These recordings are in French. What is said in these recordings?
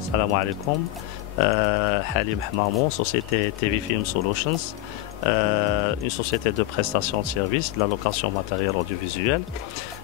Salam alaikum. Halim Hmamou, société TV Film Solutions, une société de prestation de services de la location matériel audiovisuel.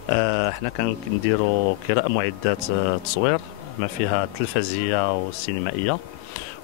احنا كنديروا كراء معدات تصوير ما فيها التلفزية والسينمائية،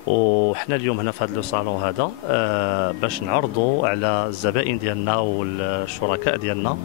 وحنا اليوم هنا في هذا الصالون هذا باش نعرضوا على الزبائن ديالنا والشركاء ديالنا،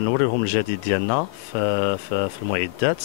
نوريهم الجديد ديالنا في المعدات،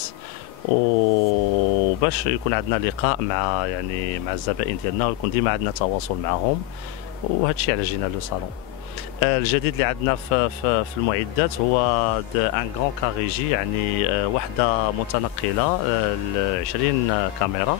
وباش يكون عندنا لقاء مع الزبائن ديالنا، ويكون ديما عندنا تواصل معهم، وهذا الشيء على جينا لو صالون. الجديد اللي عندنا في المعدات هو ان غران كاريجي، يعني وحده متنقله 20 كاميرا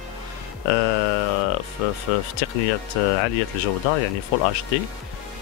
في تقنيه عاليه الجوده، يعني فول اتش دي،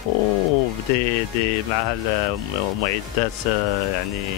وبدي مع المعدات يعني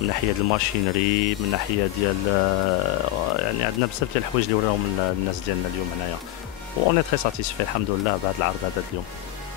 من ناحيه الماشينري، من ناحيه ديال يعني عندنا بزاف ديال الحوايج اللي وراهم الناس ديالنا اليوم هنايا، و اون تري ساتيسفي الحمد لله بهذا العرض هذا اليوم.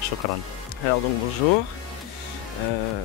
شكرا. Alors donc bonjour,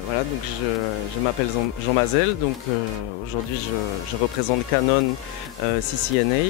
voilà, donc je m'appelle Jean Mazel, donc aujourd'hui je représente Canon CCNA,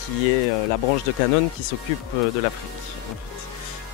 qui est la branche de Canon qui s'occupe de l'Afrique. En fait.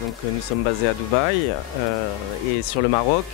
Donc nous sommes basés à Dubaï et sur le Maroc,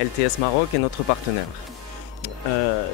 LTS Maroc est notre partenaire.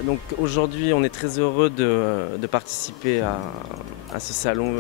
Donc aujourd'hui on est très heureux de participer à ce salon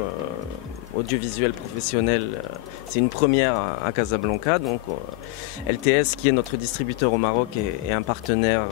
audiovisuel professionnel. C'est une première à Casablanca, donc LTS qui est notre distributeur au Maroc est un partenaire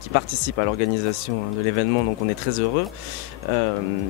qui participe à l'organisation de l'événement, donc on est très heureux.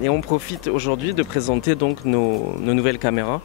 Et on profite aujourd'hui de présenter donc nos nouvelles caméras.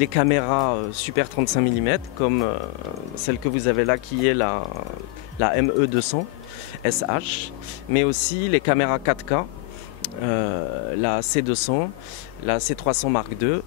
Les caméras Super 35 mm comme celle que vous avez là qui est la ME200 SH, mais aussi les caméras 4K, la C200, la C300 Mark II,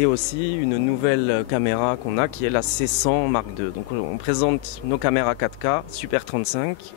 et aussi une nouvelle caméra qu'on a qui est la C100 Mark II. Donc on présente nos caméras 4K Super 35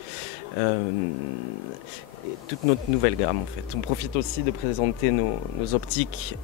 et toute notre nouvelle gamme en fait. On profite aussi de présenter nos optiques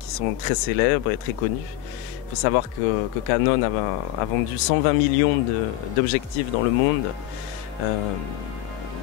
qui sont très célèbres et très connues. Il faut savoir que Canon a vendu 120 millions d'objectifs dans le monde.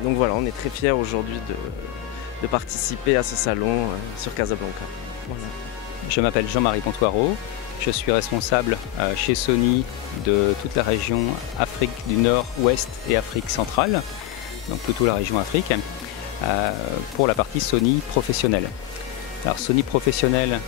Donc voilà, on est très fiers aujourd'hui de participer à ce salon sur Casablanca. Voilà. Je m'appelle Jean-Marie Pontoireau, je suis responsable chez Sony de toute la région Afrique du Nord, Ouest et Afrique centrale, donc plutôt la région Afrique, pour la partie Sony professionnelle. Alors Sony professionnelle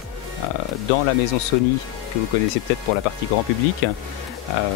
dans la maison Sony, que vous connaissez peut-être pour la partie grand public,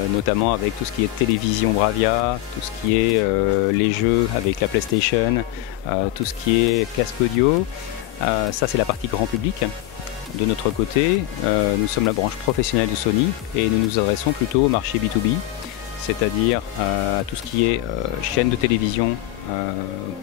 notamment avec tout ce qui est télévision Bravia, tout ce qui est les jeux avec la PlayStation, tout ce qui est casque audio. Ça c'est la partie grand public. De notre côté, nous sommes la branche professionnelle de Sony et nous nous adressons plutôt au marché B2B, c'est-à-dire à tout ce qui est chaîne de télévision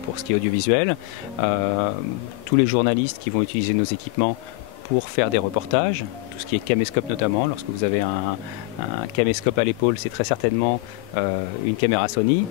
pour ce qui est audiovisuel, tous les journalistes qui vont utiliser nos équipements pour faire des reportages, tout ce qui est caméscope notamment. Lorsque vous avez un caméscope à l'épaule, c'est très certainement une caméra Sony.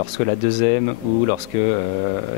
Lorsque la 2M ou lorsque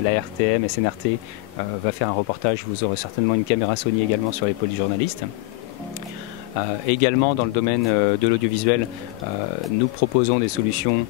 la RTM, SNRT va faire un reportage, vous aurez certainement une caméra Sony également sur l'épaule du journaliste. Également dans le domaine de l'audiovisuel, nous proposons des solutions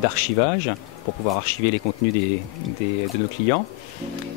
d'archivage pour pouvoir archiver les contenus de nos clients.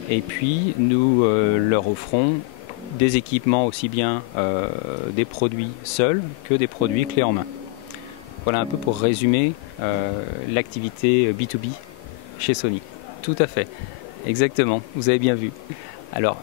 Et puis nous leur offrons des équipements aussi bien des produits seuls que des produits clés en main. Voilà un peu pour résumer l'activité B2B chez Sony. Tout à fait, exactement, vous avez bien vu. Alors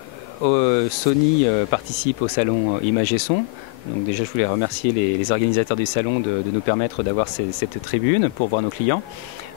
Sony participe au salon Image et Son Donc déjà, je voulais remercier les organisateurs du salon de nous permettre d'avoir cette tribune pour voir nos clients.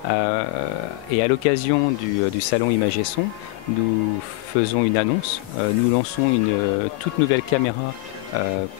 Et à l'occasion du salon Image et Son, nous faisons une annonce. Nous lançons une toute nouvelle caméra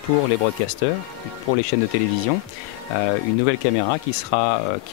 pour les broadcasters, pour les chaînes de télévision. Une nouvelle caméra qui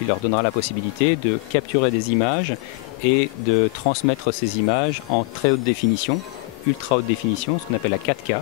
leur donnera la possibilité de capturer des images et de transmettre ces images en très haute définition, ultra haute définition, ce qu'on appelle la 4K.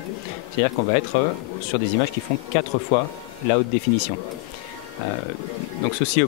C'est-à-dire qu'on va être sur des images qui font 4 fois la haute définition. Donc ceci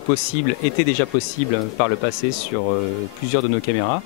était déjà possible par le passé sur plusieurs de nos caméras.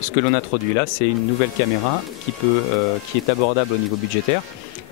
Ce que l'on introduit là, c'est une nouvelle caméra qui est abordable au niveau budgétaire,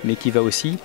mais qui va aussi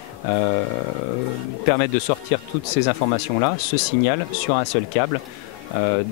permettre de sortir toutes ces informations-là, ce signal, sur un seul câble,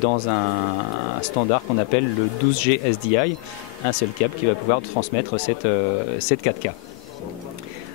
dans un standard qu'on appelle le 12G SDI, un seul câble qui va pouvoir transmettre cette 4K.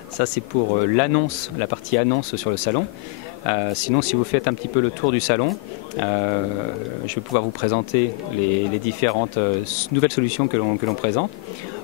Ça, c'est pour l'annonce, la partie annonce sur le salon. Sinon, si vous faites un petit peu le tour du salon, je vais pouvoir vous présenter les différentes nouvelles solutions que l'on présente.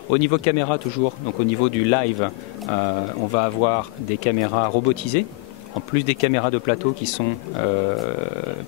Au niveau caméra toujours, donc au niveau du live, on va avoir des caméras robotisées. En plus des caméras de plateau qui sont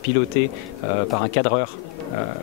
pilotées par un cadreur,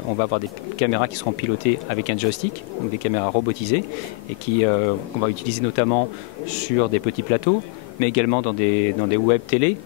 on va avoir des caméras qui seront pilotées avec un joystick, donc des caméras robotisées, et qu'on va utiliser notamment sur des petits plateaux, mais également dans des web télé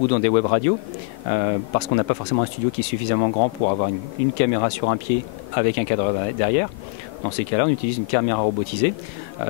ou dans des web radios, parce qu'on n'a pas forcément un studio qui est suffisamment grand pour avoir une caméra sur un pied avec un cadreur derrière. Dans ces cas-là, on utilise une caméra robotisée.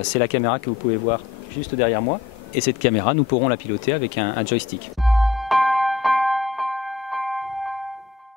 C'est la caméra que vous pouvez voir juste derrière moi. Et cette caméra, nous pourrons la piloter avec un joystick.